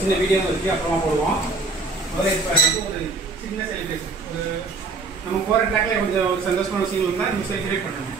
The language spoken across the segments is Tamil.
சின்ன வீடியோ இருக்கு, அப்புறமா போடுவோம். ஒரு சின்ன செலிப்ரேஷன், ஒரு நம்ம போகிற ட்ராக்ல கொஞ்சம் ஒரு சந்தோஷமான விஷயங்கள் இருந்தால் நம்ம செலிப்ரேட் பண்ணணும்.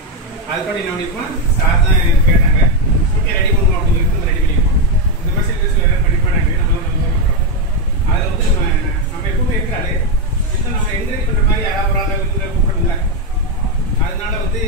அதுக்காக என்ன பண்ணிப்போம், சார் தான் கேட்டாங்க, ஓகே ரெடி பண்ணுவோம் அப்படின்னு சொல்லிட்டு நம்ம ரெடி பண்ணிப்போம். இந்த மாதிரி செலிப்ரேஷன் வேறு பண்ணி பண்ணாங்க, நம்ம பண்ணுறோம். அதில் வந்து நம்ம எப்பவுமே இருக்கிறாரு இன்னும் நம்ம என்கரேஜ் பண்ணுற மாதிரி யாராவது ஒரு ஆளாக வந்து கூப்பிடுங்க. அதனால வந்து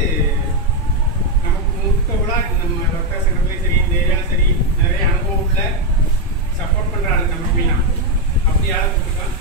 நமக்கு முழுக்க விழா நம்ம டாக்டர் சென்டர்லையும் சரி, இந்த ஏரியாலும் சரி, நிறைய அனுபவம் உள்ள சப்போர்ட் பண்ணுற ஆளு நம்ம மீனா அப்படி யாரும் கொடுத்துருக்கான்.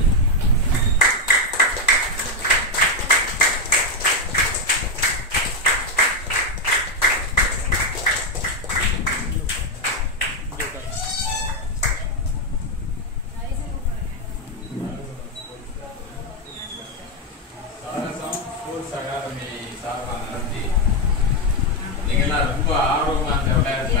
நீங்களாம் ரொம்ப ஆர்வமா அந்த விளையாட்டுல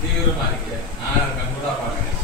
தீவிரமா இருக்கு. நான் கண்கூடா பாக்குறேன்.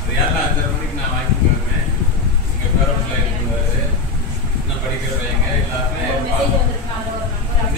அது ஏன்னா 5:30 மணிக்கு நான் வாக்கிங் வருவேன். இங்க பேரண்ட்ல இருக்கிறது இன்னும் படிக்கிறவங்க எல்லாருமே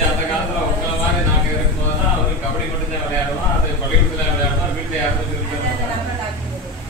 அந்த காலத்துல உங்களை மாதிரி நாங்க இருக்கும்போதுதான் அவரு கபடி மட்டும் தான் விளையாடுவோம். அது பள்ளிக்கூடத்துல விளையாடுவோம், வீட்டுல யாரும் இருக்க.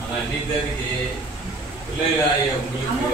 ஆனா நீ தேதிக்கு பிள்ளைகளாய உங்களுக்கு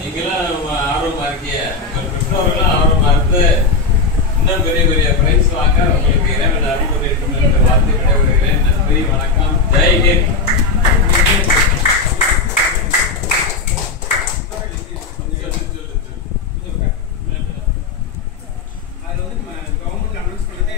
நீங்களாம் ஆர்வமா இருக்கீங்க, உங்கள் பெற்றோர்களும் ஆர்வமா இருந்து இன்னும் பெரிய பெரிய பிரைஸ் வாங்க உங்களுக்கு இறைவன் அருள் புரியட்டும் என்ற வார்த்தை விடைபெறுகிறேன். நன்றி, வணக்கம், ஜெய் ஹிந்த். அது வந்து கவர்மெண்ட் அனௌன்ஸ் பண்ணதே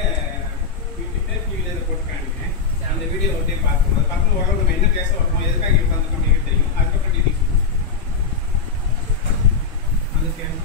டிவியில் போட்டுருக்காங்க. அந்த வீடியோ வந்து பார்க்கணும். அது பார்க்கணும் ஓரளவு நம்ம என்ன பேச வரணும், எதுக்காக இங்கே உட்காந்துருக்கோம் அப்படிங்கிறது தெரியும். அதுக்கப்புறம் டிவி அந்த கேம்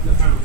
இந்த பணம்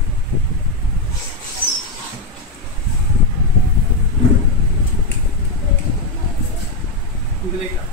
இதுலேக்கா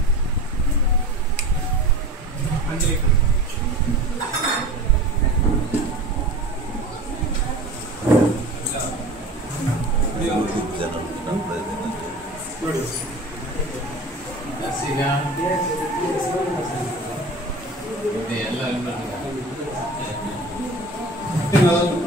5 லேக்கா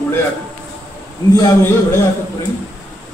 விளையாட்டு இந்தியாவிலேயே விளையாட்டுத்துறை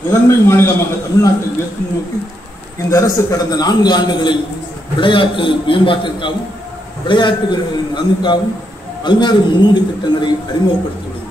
முதன்மை மாநிலமாக தமிழ்நாட்டில் மேற்கும் நோக்கி இந்த அரசு கடந்த 4 ஆண்டுகளில் விளையாட்டு மேம்பாட்டிற்காகவும் விளையாட்டு வீரர்களின் நலனுக்காகவும் பல்வேறு முன்னோடி திட்டங்களை அறிமுகப்படுத்தியுள்ளது.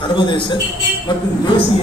சர்வதேச மற்றும் தேசிய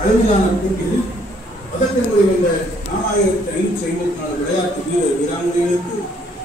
அளவிலான போட்டிகளில் பதக்கங்களை வென்ற 4554 விளையாட்டு வீரர் வீராங்கனைகளுக்கு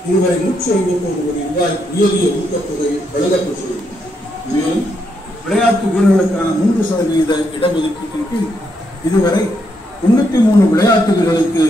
இதுவரை 151 கோடி ரூபாய் உயரிய ஊக்கத்தொகை வழங்கப்பட்டுள்ளது. மேலும் விளையாட்டு வீரர்களுக்கான 3% இடஒதுக்கீட்டின் கீழ் இதுவரை 93 விளையாட்டு வீரர்களுக்கு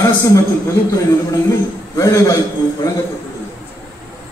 அரசு மற்றும் பொதுத்துறை நிறுவனங்களில் வேலைவாய்ப்பு வழங்கப்பட்டுள்ளது.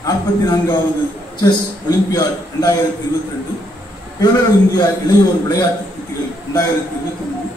44வது செஸ் ஒலிம்பியாட் 2022, பேரள இந்தியா இளையோர் விளையாட்டுப் போட்டிகள் 2023,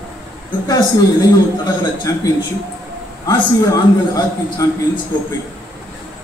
தெற்காசிய இளையோர் தடகள சாம்பியன்ஷிப், ஆசிய ஆண்கள் ஹாக்கி சாம்பியன்ஸ் கோப்பை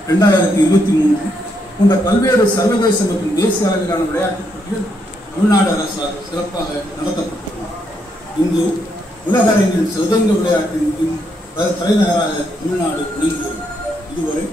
2023 போன்ற பல்வேறு சர்வதேச மற்றும் தேசிய அளவிலான விளையாட்டுப் போட்டிகள் தமிழ்நாடு அரசால் சிறப்பாக நடத்தப்பட்டுள்ளன. இங்கு உலக அரங்கில் சதுரங்க விளையாட்டின் தலைநகராக தமிழ்நாடு விளங்குகிறது. இதுவரை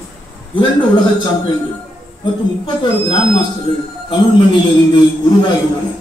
2 உலக சாம்பியன்கள் மற்றும் 31 கிராண்ட் மாஸ்டர்கள் தமிழ் மண்ணிலிருந்து உருவாகியுள்ளனர்.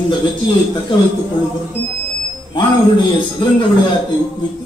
இந்த வெற்றியை தக்க வைத்துக் கொள்ளும் பொருட்டும் மாணவர்களுடைய சதுரங்க விளையாட்டை ஊக்குவித்து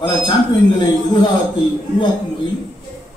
பல சாம்பியன்களை எதிர்காலத்தில் உருவாக்கும் வகையில்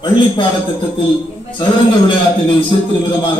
பள்ளி பாடத்திட்டத்தில் சதுரங்க விளையாட்டினை சேர்க்கும் விதமாக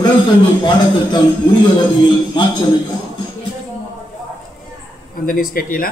உடல் கல்வி பாடத்திட்டம் உரிய வகையில் மாற்றியமைக்கும். அந்த நியூஸ் கேட்டீங்களா?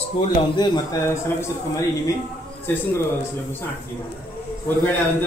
ஸ்கூலில் வந்து மற்ற சிலபஸ் இருக்க மாதிரி இனிமேல் செஸ்ஸுங்கிற ஒரு சிலபஸும் ஆக்கிடுவாங்க. ஒருவேளை வந்து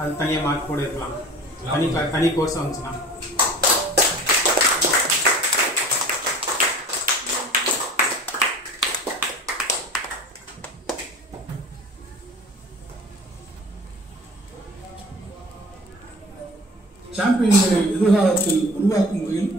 அது தனியாக மார்க் கூட இருக்கலாம், தனி கோர்ஸாக வந்துச்சுன்னா. சாம்பியன்களை எதிர்காலத்தில் உருவாக்கும் வகையில்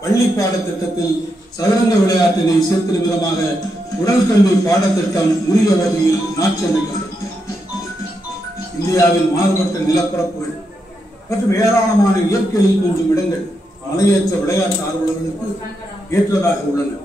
பள்ளி பாடத்திட்டத்தில் சதுரங்க விளையாட்டினை சேர்க்கும் விதமாக உடல் கல்வி பாடத்திட்டம் உரிய வகையில் மாற்றியமைக்கப்படும். இந்தியாவில் மாறுபட்ட நிலப்பரப்புகள் மற்றும் ஏராளமான இயற்கையில் தோன்றும் இடங்கள் மலையேற்ற விளையாட்டு ஆர்வலர்களுக்கு ஏற்றதாக உள்ளன.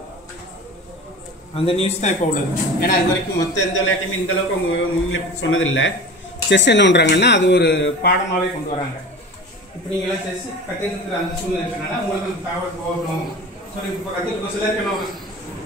அந்த நியூஸ் தான் இப்போ உள்ளது. ஏன்னா இது வரைக்கும் மொத்த எந்த விளையாட்டையுமே இந்த அளவுக்கு அவங்க சொன்னதில்லை. செஸ் என்ன பண்றாங்கன்னா அது ஒரு பாடமாகவே கொண்டு வராங்க. இப்போ நீங்களாம் செஸ் கற்றுக்கிற அந்த சூழ்நிலை இருக்கிறனால உங்களுக்கு அந்த தகவல் போகணும். ஸோ இப்போ கற்றுக்கிட்டு சிலருக்கு என்ன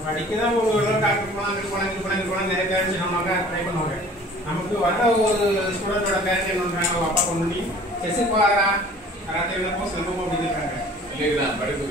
படிக்க தான் ஒரு டாக்டர் போனால் அங்கிட்டு போனால் இங்கிட்டு போனால் இங்கிட்டு போனால் நிறைய பேரண்ட்ஸ் என்னவாங்க ட்ரை பண்ணுவாங்க. நமக்கு வர ஒரு ஸ்டூடெண்டோட பேரண்ட்ஸ் என்ன பண்ணுறாங்க, அப்பா கொண்டு செஸ் பாரா கராட்டே என்ன சிலம்பம் அப்படின்னு இருக்காங்க. படிப்பு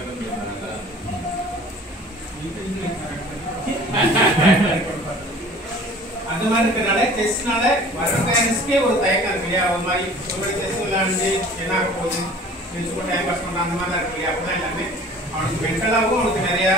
அந்த மாதிரி இருக்கிறனால செஸ்னால வர பேரண்ட்ஸ்க்கே ஒரு தயக்கம் இருக்கு இல்லையா. ஒரு மாதிரி ஒரு செஸ் விளையாண்டு என்ன ஆக போகுது ஃப்ரெண்ட்ஸ் டைம் பாஸ் பண்ணுறாங்க அந்த மாதிரி தான் இருக்கு இல்லையா. அப்படிதான் எல்லாமே அவனுக்கு மென்டலாகவும் அவனுக்கு நிறையா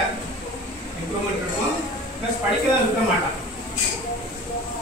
இம்ப்ரூவ்மெண்ட் இருக்கும். ப்ளஸ் படிக்க தான் விட மாட்டான்.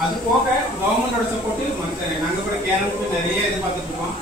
அது போக கவர்மெண்டோட சப்போர்ட்டு மற்ற நாங்கள் கூட கேரளுக்கு நிறைய எதிர்பார்த்துட்டு இருக்கோம்.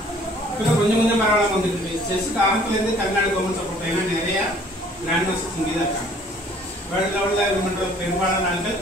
இப்போ கொஞ்சம் கொஞ்சம் பரவாயில்ல வந்துட்டு இருக்கு. செஸ்ஸுக்கு ஆரம்பத்துலேருந்து தமிழ்நாடு கவர்மெண்ட் சப்போர்ட் ஏன்னா நிறையா கிராண்ட் மாஸ்டர்ஸ் இங்கே தான் இருக்காங்க. வேர்ல்டு லெவலில் இது பண்ணுற பெரும்பாலான ஆட்கள்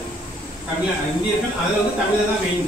இந்தியர்கள். அதில் வந்து தமிழை தான் மெயின்.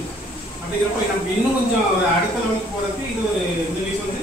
அப்படிங்கிறப்போ நமக்கு இன்னும் கொஞ்சம் அடுத்த லெவலுக்கு போகிறதுக்கு இது ஒரு இந்த நியூஸ் வந்து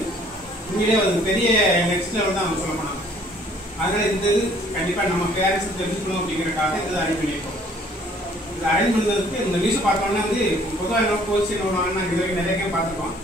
உண்மையிலே ஒரு பெரிய நெக்ஸ்ட் லெவல் தான் அவங்க சொல்ல போனாங்க. அதனால் இந்த இது கண்டிப்பாக நம்ம பேரண்ட்ஸ் தெரிஞ்சுக்கணும் அப்படிங்கிறக்காக இது அரேஞ்ச் பண்ணியிருக்கோம். இது அரேஞ்ச் பண்ணதுக்கு இந்த நியூஸை பார்த்தோன்னா வந்து பொதுவாக என்ன கோச்சு என்ன வாங்கினா இது வரைக்கும் நிறைய கேம் பார்த்துருக்கோம்.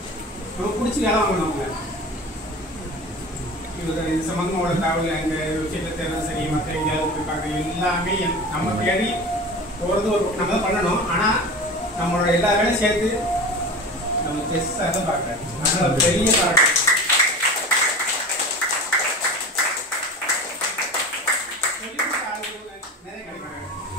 ரொம்ப பிடிச்சி வேலை வாங்கணும் அவங்க. இது சம்பந்தமோட தகவல் எங்கள் விஷயத்தை தேவை சரி மற்ற எங்கேயாவது போய் பார்க்க எல்லாமே நம்ம தேடி போகிறது ஒரு நம்ம தான் பண்ணணும். ஆனால் நம்மளோட எல்லா வேலையும் சேர்த்து நம்ம செஸ் தான் பார்க்குறேன். அதனால் பெரிய பாராட்டு.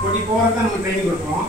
போட்டி போகிறத நம்ம ட்ரைனிங் கொடுப்போம்.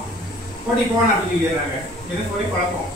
போட்டி போகணும் அப்படின்னு சொல்லிடுறாங்க. எதுக்கு போய் குழப்பம்.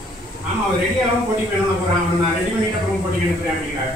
ஆமாம் அவன் ரெடியாகவும் போட்டி வேணும் போகிறான். அவன் நான் ரெடி பண்ணிட்டு அப்புறம் போட்டி அனுப்புறேன் அப்படிங்கிறாங்க.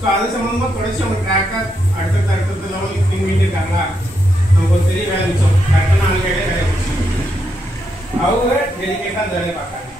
ஸோ அது சம்மந்தமாக தொடர்ச்சி அவங்க ட்ராக்காக அடுத்தடுத்த லெவலுக்கு திங்க் பண்ணிட்டு இருக்காங்களா. நமக்கு ஒரு பெரிய வேலை மிச்சம். கரெக்டான ஆளுகையிலே வேலை மிச்சம். அவங்க டெடிக்கேட்டாக அந்த வேலையை பார்க்குறாங்க.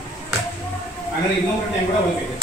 அதனால் இன்னொரு டைம் கூட அவங்க கேட்குது.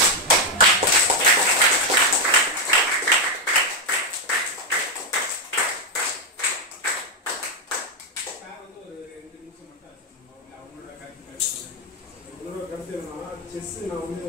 செஸ் நான் வந்து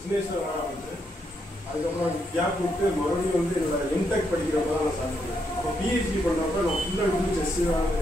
சின்ன வயசுல விளாட ஆரம்பிச்சேன். அதுக்கப்புறம் கேப் விட்டு மறுபடியும் வந்து என்னோட எம்டெக் படிக்கிறப்ப தான் நான் ஸ்டார்ட் பண்ணேன். அப்போ பிஹெச்டி பண்ணுறப்ப நான் ஃபுல்லாக வந்து செஸ்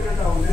கேட்டால் வந்து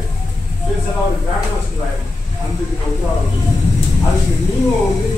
ஸ்பேஷலாக ஒரு கிராண்ட் மாஸ்டர் ஆகிடும். அதுக்கு நான் விட்டு ஆரம்பிச்சேன். அதுக்கு நீங்களும் வந்து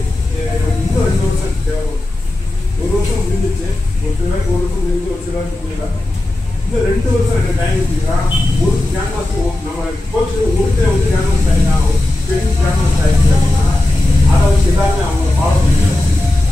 இன்னும் 2 வருஷம் தேவைப்படும். 1 வருஷம் முடிஞ்சிச்சு. ஒரு சிலருக்கு 1 வருஷம் முடிஞ்சு ஒரு சிலருக்கு முடியல. இன்னும் 2 வருஷம் எனக்கு டைம் வச்சுக்கிறா. ஒரு கிராண்ட் மாஸ்டர் நம்ம கோச்சு ஒருத்தர் வந்து கிராண்ட் மாஸ்டர் ஆகிடலாம். பெரிய கிராண்ட் மாஸ்டர் ஆகிடுச்சு அப்படின்னா அதை வச்சு எல்லாருமே அவங்க ஃபாலோ பண்ணிக்கலாம்.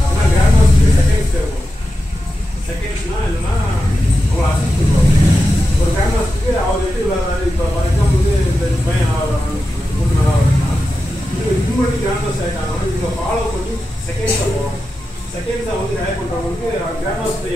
ஏன்னா கிராண்ட் மாஸ்டருக்கு செகண்ட்ஸ் தேவைப்படும். செகண்ட்ஸ்னால் என்னன்னா அவங்களை அசிஸ்ட் பண்ணுவாங்க. ஒரு கிராண்ட் மாஸ்டருக்கு அவர் எப்படி விளையாடுறாரு. இப்போ ஃபார் எக்ஸாம்பிள் வந்து இந்த பையன் கூட்டு நல்லா வருதுன்னா இவங்க இது பண்ணி கிராண்ட் மாஸ்டர் ஆகிட்டாங்கன்னா இவங்க ஃபாலோ பண்ணி செகண்ட்ஸை போகிறோம். செகண்ட்ஸை வந்து ஹேர் பண்ணுறவங்களுக்கு கிராண்ட் மாஸ்டர்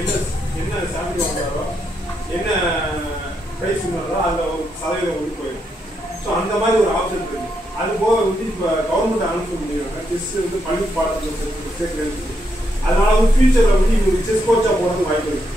என்ன சேலரி வாங்குறாரோ என்ன ப்ரைஸ் இருந்தாரோ அதில் ஒரு சதவீதம் வந்து போயிடும். ஸோ அந்த மாதிரி ஒரு ஆப்ஷன் இருக்குது. அது போக வந்து இப்போ கவர்மெண்ட் அனௌன்ஸ் பண்ணிடுறாங்க செஸ் வந்து பள்ளி பாடத்தில் சேர்க்கிறது. அதனால வந்து ஃபியூச்சரில் வந்து இவங்களுக்கு செஸ் கோச்சாக போகிறதுக்கு வாய்ப்பு இருக்குது.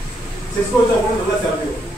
செஸ் கோச்சாக போனால் நல்லா சேலரி வரும்.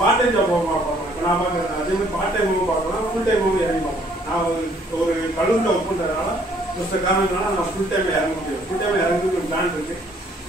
பார்ட் டைம் ஜாப் பார்க்கலாம். இப்போ நான் பார்க்குறேன் அதே மாதிரி பார்ட் டைமாகவும் பார்க்கலாம், ஃபுல் டைமாகவும் இறங்கி பார்க்கலாம். நான் ஒரு கல்லூரியில் ஒர்க் பண்ணுறதுனால ஒரு சில காரணங்களால நான் ஃபுல் டைமில் இறங்க முடியும். ஃபுல் டைமில் இறங்குறதுக்கு ஒரு பிளான் இருக்குது.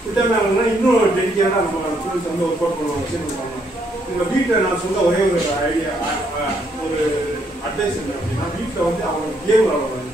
ஃபுல் டைம் இறங்கினா இன்னும் டெடிக்கேட்டாக நம்ம ஸ்டூடெண்ட்ஸ் வந்து ஒர்க் அவுட் பண்ணுவாங்க, விஷயம் பண்ணலாம். உங்கள் வீட்டில் நான் சொல்ல ஒரே ஒரு ஐடியா ஒரு அட்வைஸ் இல்லை அப்படின்னா வீட்டில் வந்து அவங்க கேம் விளாடுவாங்க,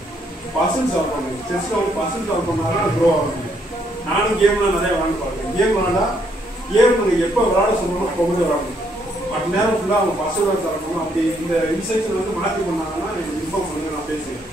பர்சன் சால்வ் பண்ணுங்க. செஸ்ஸில் வந்து பர்சன் சால்வ் பண்ணாலும் க்ரோ ஆக முடியும். நானும் கேம்லாம் நிறைய விளாண்டு பார்க்குறேன். கேம் விளாண்டா கேம் நீங்கள் எப்போ விளாட சொல்லணும் அப்போ வந்து விளாடணும். பட் நேரம் ஃபுல்லாக அவங்க பர்சன் சால்வ் பண்ணணும். அப்படி இந்த இன்ஸ்ட்ரக்ஷன் வந்து மாற்றி பண்ணாங்கன்னா எனக்கு இன்ஃபார்ம் பண்ணுங்க, நான் பேசுகிறேன்.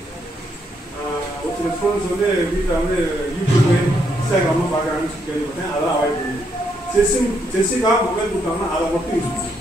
ஒரு சில ஸ்டூடெண்ட்ஸ் வந்து வீட்டில் வந்து யூடியூப் இன்ஸ்டாகிராம்லாம் பார்க்குறாங்கன்னு சொல்லி கேள்விப்பட்டேன். அதெல்லாம் அவாய்ட் பண்ணுங்க. செஸ்ஸுக்காக மொபைல் கொடுத்தாங்கன்னா அதை மட்டும் யூஸ் பண்ணுங்க.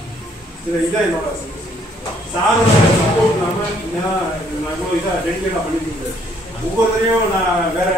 இதான் என்னோட சாரோட சப்போர்ட் இல்லாமல் நான் இவ்வளோ இதாக டெடிக்கேட்டாக பண்ணிட்டு இருந்தேன். ஒவ்வொரு தடையும் நான் வேற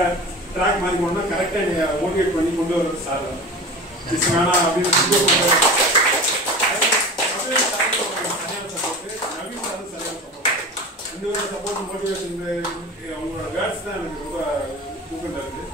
ட்ராக் மாதிரி போனோம்னா கரெக்டாக நீங்கள் மோட்டிவேட் பண்ணி கொண்டு வர்றது சார் தான். செஸ் வேணாம் அப்படின்னு சரியான சப்போர்ட்டு, நவீன் சாரும் சரியான சப்போர்ட். 2 பேரும் சப்போர்ட் மோட்டிவேஷன் அவங்களோட வேர்ட்ஸ் தான் எனக்கு ரொம்ப தூக்கம் இருக்குது.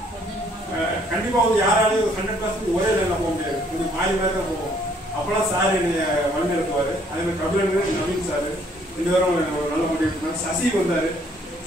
கண்டிப்பாக வந்து யாராலையும் 100% ஒரே லைனில் போக முடியாது. கொஞ்சம் மாறி மாதிரி தான் போவோம். அப்போலாம் சார் என்னை வழிநடத்துவார். அதே மாதிரி கபிலன் நவீன் சார் 2 பேரும் ஒரு நல்ல மோட்டிவேட் பண்ணார். சசி வந்தார்.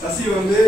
சசி வந்து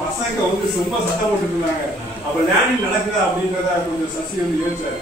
பசங்க வந்து ரொம்ப சத்தம் போட்டுட்டு இருந்தாங்க. அப்போ லேர்னிங் நடக்குதா அப்படின்றத கொஞ்சம் சசி வந்து யோசிச்சாரு.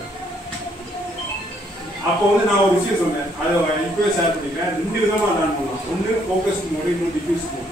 அப்போ வந்து நான் ஒரு விஷயம் சொன்னேன், அதை இப்போவே ஷேர் பண்ணிக்கிறேன். 2 விதமாக லேர்ன் பண்ணலாம். ஒன்று ஃபோக்கஸ் மோடு, இன்னொன்று டிஃப்யூஸ் மோடு.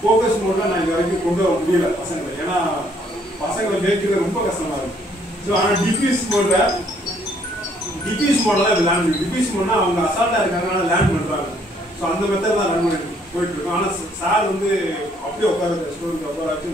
ஃபோக்கஸ் மோடில் நான் இது வரைக்கும் கொண்டு வர முடியல பசங்களை. ஏன்னா பசங்களை மேய்க்கிறது ரொம்ப கஷ்டமாக இருக்குது. ஸோ ஆனால் டிஃப்யூஸ் மோடில் தான் லேண்ட் பண்ணுது. டிஃப்யூஸ் மோட்னா அவங்க அசால்ட்டாக இருக்காங்க லேண்ட் பண்ணுறாங்க. ஸோ அந்த மெத்தட் தான் ரன் பண்ணி போயிட்டு இருக்கோம். ஆனால் சார் வந்து அப்படியே உட்கார ஸ்டூடெண்ட் உட்கார வச்சு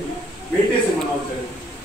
மெடிடேஷன் பண்ண வச்சாரு.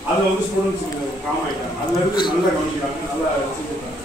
அதில் வந்து ஸ்டூடெண்ட்ஸ் காம் ஆகிட்டாங்க. அதுல இருந்து நல்லா கவனிக்கிறாங்க, நல்லா செஞ்சுருக்காங்க.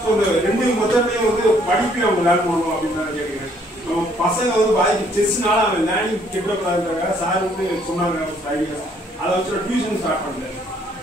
ஸோ இந்த 2 மெத்தட்லேயும் வந்து படிப்பையும் அவங்க லேர்ன் பண்ணணும் அப்படின்னு தான் கேட்குறேன். நம்ம பசங்க வந்து பாதிக்கு செஸ்னால அவன் லேர்னிங் கெட்டப்படாதுக்காக சார் வந்து சொன்னாங்க ஐடியா. அதை வச்சு டியூஷன் ஸ்டார்ட் பண்ணேன்.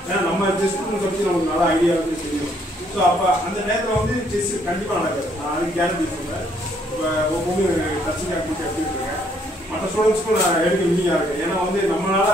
ஏன்னா நம்ம செஸ் பற்றி நமக்கு நல்லா ஐடியா வந்து தெரியும். ஸோ அப்போ அந்த நேரத்தில் வந்து செஸ் கண்டிப்பாக நடக்காது. நான் அதுக்கு கேரண்டி சொல்கிறேன். இப்போ ஒவ்வொரு டச்சிங்காக போட்டு எடுத்துக்கிட்டு இருக்கேன். மற்ற ஸ்டூடெண்ட்ஸ்க்கும் நான் எடுக்க இல்லையா இருக்கேன். ஏன்னா வந்து நம்மளால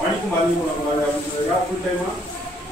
படிக்கும் பாதிக்கப்படக்கூடாது அப்படின்றதுக்காக ஃபுல் டைமாக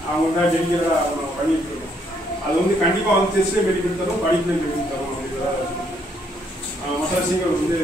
அவங்க தான் டெடிக்கேட்டாக அவங்க பண்ணிட்டு இருக்கோம். அது வந்து கண்டிப்பாக வந்து செஸ்லேயும் பெனிஃபிட் தரும், படிப்புலையும் பெனிஃபிட் தரும் அப்படின்றத மற்ற விஷயங்கள் வந்து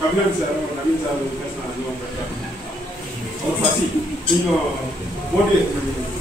கபிலன் சார் நவீன் சார் பேசினா அதிகமாக பேசுகிறாங்க. அவர் பசி நீங்கள் மோட்டிவேட் பண்ணிக்கணும்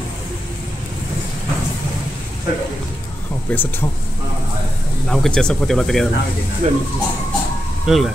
சார். கபிலன் பேசட்டும். நமக்கு செஸ்ஸை பற்றி எவ்வளோ தெரியாது. இல்லை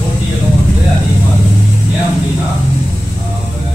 போட்டிகளும் வந்து அதிகமாக இருக்கும். ஏன் அப்படின்னா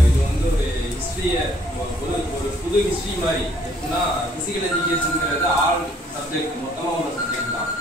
இது வந்து ஒரு ஹிஸ்ட்ரியை ஒரு புது ஹிஸ்ட்ரி மாதிரி. எப்படின்னா ஃபிசிக்கல் எஜுகேஷனுங்கிறது ஆல் சப்ஜெக்ட் மொத்தமாக உள்ள சப்ஜெக்ட் தான்.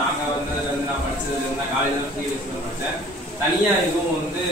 நாங்கள் வந்ததுலேருந்து நான் படித்ததுலேருந்து நான் காலேஜில் ஃபிசிக்கல் எஜுகேஷன் படித்தேன். தனியாக எதுவும் வந்து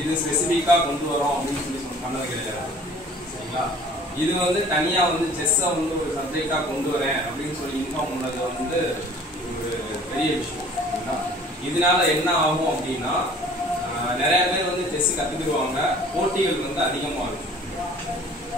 இது ஸ்பெசிஃபிக்காக கொண்டு வரோம் அப்படின்னு சொல்லி பண்ணது கிடையாது. சரிங்களா? இது வந்து தனியாக வந்து செஸ்ஸை வந்து ஒரு சப்ஜெக்டாக கொண்டு வரேன் அப்படின்னு சொல்லி இன்ஃபார்ம் பண்ணது வந்து ஒரு பெரிய விஷயம். சரிங்களா? இதனால என்ன ஆகும் அப்படின்னா நிறைய பேர் வந்து செஸ் கற்றுக்குருவாங்க. போட்டிகள் வந்து அதிகமாக இருக்கும்.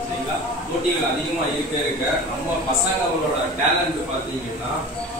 சரிங்களா? போட்டிகள் அதிகமாக இருக்க நம்ம பசங்களோட டேலண்ட் பார்த்தீங்கன்னா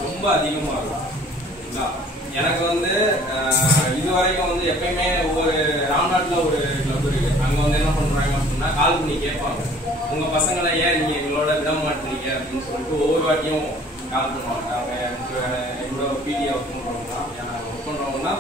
ரொம்ப அதிகமாக இருக்கும். சரிங்களா? எனக்கு வந்து இது வரைக்கும் வந்து எப்பயுமே ஒவ்வொரு ராம்நாட்டில் ஒரு கிளப் இருக்கு. அங்கே வந்து என்ன பண்ணுறாங்க அப்படின்னா கால் பண்ணி கேட்பாங்க, உங்கள் பசங்களை ஏன் நீங்கள் எங்களோட விட மாட்டீங்க அப்படின்னு சொல்லிட்டு ஒவ்வொரு வாட்டியும் கால் பண்ணுவாங்க. அவங்க எங்களோட பிடிஏ ஒர்க் பண்ணுறவங்கன்னா ஒர்க் பண்ணுறவங்கன்னா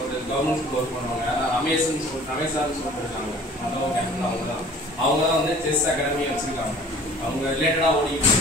ஒரு கவர்மெண்ட் ஸ்கூல் ஒர்க் பண்ணுவாங்க. ரமேஷ்னு ரமேஷார்னு சொல்லிருக்காங்க. மொதல் கேப்டன் அவங்க தான் வந்து செஸ் அகாடமி வச்சுருக்காங்க. அவங்க ரிலேட்டடாக ஓடிக்கிட்டு.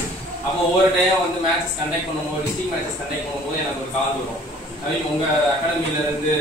அப்போ ஒவ்வொரு டைம் வந்து மேட்சஸ் கண்டக்ட் பண்ணும்போது, டிஸ்ட்ரிக்ட் மேட்சஸ் கண்டக்ட் பண்ணும்போது எனக்கு ஒரு கால் வரும். உங்கள் அகாடமியிலேருந்து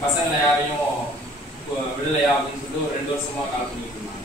பசங்களை யாரையும் விடலையா அப்படின்னு சொல்லிட்டு ஒரு 2 வருஷமா கால் பண்ணிட்டு இருந்தாங்க.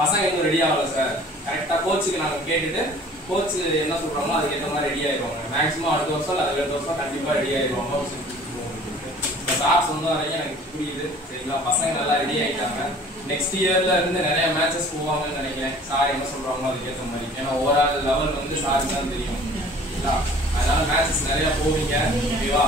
பசங்க இன்னும் ரெடி ஆகலை சார். கரெக்டாக கோச்சுக்கு நாங்கள் கேட்டுட்டு கோச் என்ன சொல்கிறாங்களோ அதுக்கேற்ற மாதிரி ரெடி ஆயிடுவாங்க. மேக்ஸிமம் அடுத்த வருஷம் இல்லை அதுக்கு 2 வருஷம் கண்டிப்பாக ரெடி ஆயிடுவாங்க. இப்போ சார் சொன்ன வரைக்கும் எனக்கு புரியுது. சரிங்களா? பசங்க நல்லா ரெடி ஆகிட்டாங்க. நெக்ஸ்ட் இயர்ல இருந்து நிறைய மேட்சஸ் போவாங்கன்னு நினைக்கிறேன். சார் என்ன சொல்கிறாங்களோ அதுக்கேற்ற மாதிரி. ஏன்னா ஓவரால் லெவல் வந்து சாருக்கு தான் தெரியும். சரிங்களா? அதனால மேட்சஸ் நிறைய போவீங்க. ஓகேவா?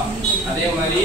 அதே மாதிரி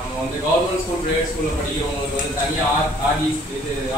நம்ம வந்து கவர்மெண்ட் ஸ்கூல் பிரைவேட் ஸ்கூல்ல படிக்கிறவங்களுக்கு வந்து தனியாக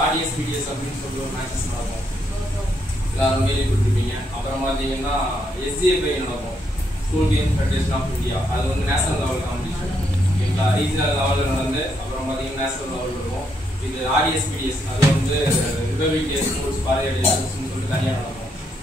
ஆர்டிஎஸ் பிடிஎஸ் அப்படின்னு சொல்லி ஒரு மேட்சஸ் நடக்கும். எல்லாரும் கேள்விப்பட்டிருப்பீங்க. அப்புறம் பார்த்தீங்கன்னா SGFI நடக்கும், school game federation of India. அது வந்து நேஷனல் லெவல் காம்படிஷன். ஓகேங்களா? ரீஜனல் லெவலில் நடந்து அப்புறம் பார்த்தீங்கன்னா நேஷனல் லெவல் இருக்கும். இது ஆர்டிஎஸ் பிடிஎஸ் அது வந்து ரிபப்ளிக் டே ஸ்கூல்ஸ் பாரியாடி ஸ்கூல்ஸ்னு சொல்லிட்டு தனியாக நடக்கும்.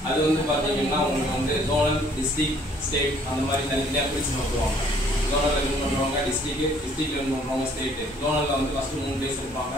அது வந்து பார்த்தீங்கன்னா உங்களுக்கு வந்து ஜோனல், டிஸ்ட்ரிக்ட், ஸ்டேட் அந்த மாதிரி தனித்தனியாக பிரிச்சு நோக்குவாங்க. ஜோனலில் வின் பண்ணுறவங்க டிஸ்ட்ரிக்டில் வின் பண்ணுறவங்க ஸ்டேட்டு. ஜோனலில் வந்து ஃபஸ்ட்டு 3 பிளேஸ் இருப்பாங்க,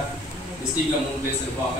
டிஸ்ட்ரிக்டில் 3 பிளேஸ் இருப்பாங்க.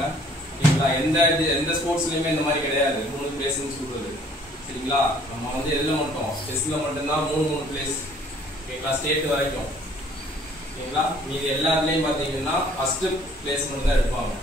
சரிங்களா? எந்த ஸ்போர்ட்ஸ்லையுமே இந்த மாதிரி கிடையாது 3 பிளேஸ்ன்னு சொல்கிறது. சரிங்களா? நம்ம வந்து எதில் மட்டும் செஸ்ஸில் மட்டும்தான் 3 பிளேஸ். ஓகேங்களா? ஸ்டேட் வரைக்கும். ஓகேங்களா? மீது எல்லாத்துலேயும் பார்த்தீங்கன்னா ஃபஸ்ட்டு பிளேஸ் மட்டும் தான் எடுப்பாங்க.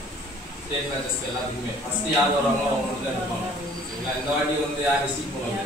ஸ்டேட் மேட்சஸ் எல்லாத்துக்குமே ஃபஸ்ட்டு யார் வராங்களோ அவங்க மட்டும் தான் எடுப்பாங்க. சரிங்களா? இந்த வாட்டி வந்து யார் டிஸ்ட்ரிக்ட் போனது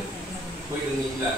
போயிட்டு இருந்தீங்களா?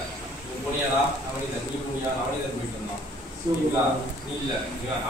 புனியாதா அவனிதன், நீ புனியா அவனிதன் போயிட்டு வந்தான். சரிங்களா? நீ இல்லை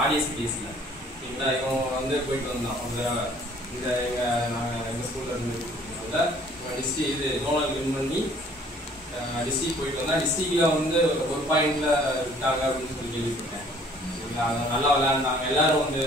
ஆர்டிஎஸ் பிடிஎஸ் இல்லை. சரிங்களா? இவன் வந்து போயிட்டு வந்தான். இந்த எங்கள் ஸ்கூலில் இருந்து டிஸ்ட்ரிக் இது ஜோனல் வின் பண்ணி டிஸ்ட்ரிக் போயிட்டு வந்தால் டிஸ்ட்ரிக்டில் வந்து ஒரு பாயிண்டில் விட்டாங்க அப்படின்னு சொல்லி கேள்விப்பட்டேன். சரிங்களா? நல்லா விளையாண்டாங்க. எல்லோரும் வந்து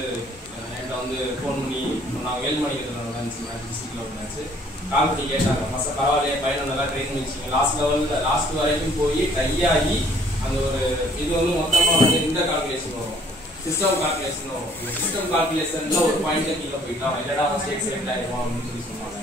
என்கிட்ட வந்து ஃபோன் பண்ணி சொன்னாங்க. 7 மணிக்கு நடந்துச்சு மேட்ச், டிஸ்ட்ரிக்டில் ஒரு மேட்ச்சு. கால் பண்ணி கேட்டாங்க, மற்ற பரவாயில்லையே பையனை நல்லா ட்ரெயின் பண்ணிச்சிங்க. லாஸ்ட் வரைக்கும் போய் கையாகி அந்த ஒரு இது வந்து மொத்தமாக வந்து இந்த கால்குலேஷன் வரும், சிஸ்டம் கால்குலேஷன் வரும். இந்த சிஸ்டம் கால்குலேஷனில் ஒரு பாயிண்ட்டை கீழே போயிட்டான். இல்லைடா அவன் ஸ்டேட் செலக்ட் ஆகிடுவான் அப்படின்னு சொல்லி சொன்னாங்க.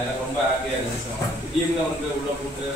எனக்கு ரொம்ப ஹாப்பியாக இருந்துச்சு. திடீர்னு வந்து உள்ளே போட்டு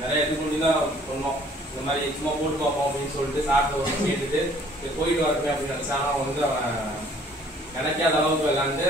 நிறைய இது பண்ணி தான் சொன்னோம். இந்த மாதிரி சும்மா போட்டு பார்ப்போம் அப்படின்னு சொல்லிட்டு சாப்பிட்டு ஒரு கேட்டுட்டு போயிட்டு வரப்பேன் அப்படின்னு நினச்சேன். ஆனால் வந்து அவன் நினைக்காத அளவுக்கு விளையாண்டு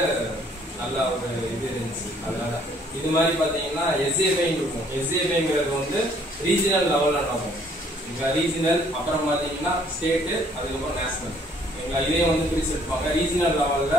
நல்ல ஒரு இது இருந்துச்சு. அதனால இது மாதிரி பார்த்தீங்கன்னா SAFIன்னு இருக்கும். SAFIங்கிறது வந்து ரீஜனல் லெவலில் நடக்கும். இப்போ ரீஜனல், அப்புறம் பார்த்தீங்கன்னா ஸ்டேட்டு, அதுக்கப்புறம் நேஷனல். சரிங்களா? இதே வந்து பிரிச்சு எடுப்பாங்க. ரீஜனல் லெவலில்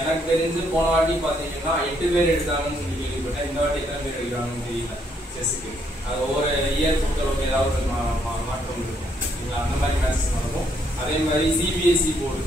எனக்கு தெரிஞ்சு போன வாட்டி பார்த்தீங்கன்னா 8 பேர் எடுத்தாங்கன்னு சொல்லி கேள்விப்பட்டேன். இந்த வாட்டி எத்தனை பேர் எடுக்கிறாங்கன்னு தெரியல செஸ்ஸுக்கு. அது ஒவ்வொரு இயர் பொறுத்தளவுக்கு ஏதாவது மாற்றம் இருக்கும். சரிங்களா? அந்த மாதிரி மேட்சஸ் நடக்கும். அதே மாதிரி சிபிஎஸ்சி போர்டு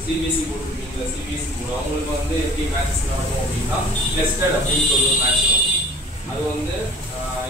இருக்கீங்களா? சிபிஎஸ்சி போர்டு அவங்களுக்கு வந்து எப்படி மேட்சஸ் நடக்கும் அப்படின்னா டெஸ்டட் அப்படின்னு சொல்லி மேட்ச் நடக்கும். அது வந்து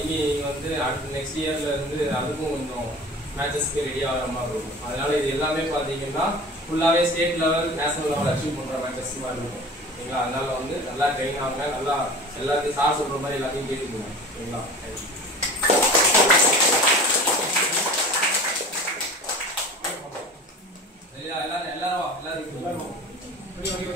இனி வந்து அடுத்த நெக்ஸ்ட் இயர்ல இருந்து அதுக்கும் கொஞ்சம் மேட்சஸ்க்கு ரெடி ஆகிற மாதிரி இருக்கும். அதனால இது எல்லாமே பார்த்தீங்கன்னா ஃபுல்லாகவே state level, national level achieve பண்ணுற மேட்சஸ் மாதிரி இருக்கும். சரிங்களா? அதனால வந்து நல்லா ட்ரெயின் ஆகுங்க, நல்லா எல்லாத்தையும் சார் சொல்கிற மாதிரி எல்லாத்தையும் கேட்டுக்கோங்க. சரிங்களா?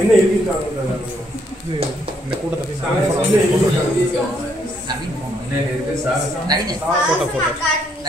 என்ன எழுதிட்டாங்க இந்த கூட்டத்தை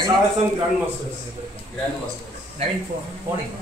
சாகசம் கிராண்ட் மாஸ்டர்ஸ். நவீன் போனேன்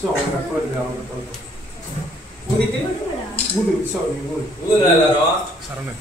ஸோ அவங்க கற்பது அவங்க ஊதிட்டு ஊடு சாரி ஊடு ஊதுங்க எல்லாரும். சரணன்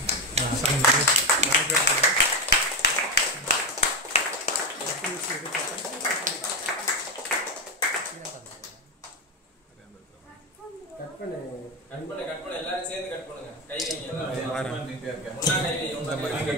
கட் பண்ணு எல்லாரும் சேர்ந்து கட் பண்ணுங்க. கை வைங்க எல்லாரும். முன்னா கை வைங்க. உங்க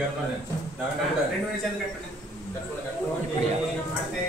கட் பண்ணு. ரெண்டு பேரும் சேர்ந்து கட் பண்ணு. அடுத்து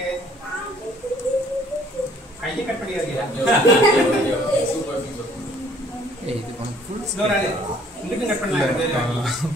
கையை கட் பண்ணியாதீங்க. சூப்பர். இன்னொரு ஆளு இங்கிட்டும் கட் பண்ணலாம்.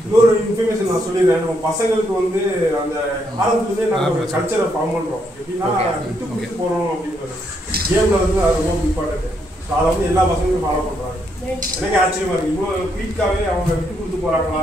இன்னொரு இன்ஃபர்மேஷன் நான் சொல்லிடுறேன். நம்ம பசங்களுக்கு வந்து அந்த ஆரம்பத்துலேயே நாங்கள் ஒரு கல்ச்சரை ஃபார்ம் பண்ணுறோம். எப்படின்னா விட்டு கொடுத்து போகிறோம் அப்படின்றது கேமில் வந்து அது ரொம்ப இம்பார்ட்டன்ட். ஸோ அதை வந்து எல்லா பசங்களும் ஃபாலோ பண்ணுறாங்க. எனக்கு ஆச்சரியமா இருக்கு, இவ்வளோ குயிக்காகவே அவங்க விட்டு கொடுத்து போகிறாங்களா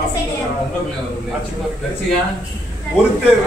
ஆச்சரியமா இருக்கு. ஒருத்தர்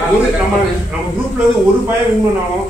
நம்ம குரூப்ல இருந்து ஒரு பையன் வின் பண்ணாலும்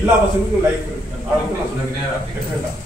எல்லா பசங்களுக்கும் லைஃப் இருக்கு. அதுக்கு நான் சொல்லுறேன்.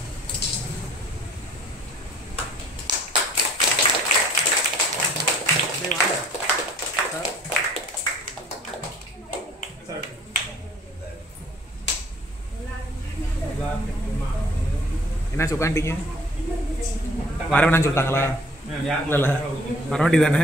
என்ன உட்காந்துட்டீங்க? வர வேணான்னு சொல்லிட்டாங்களா? இல்லை வர வேண்டியதானே?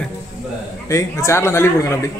ஏய் இந்த சேர்லாம் தள்ளி போடுங்க அப்படி.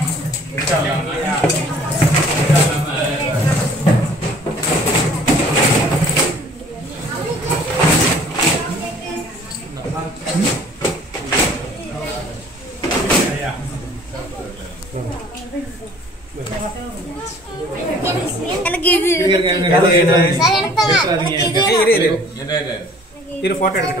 போட்டோ எடுக்க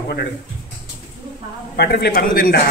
பட்டர்ஃப்ளை பறந்து போயிருந்தா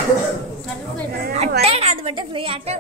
அது பட்டர்ஃப்ளை அட்டை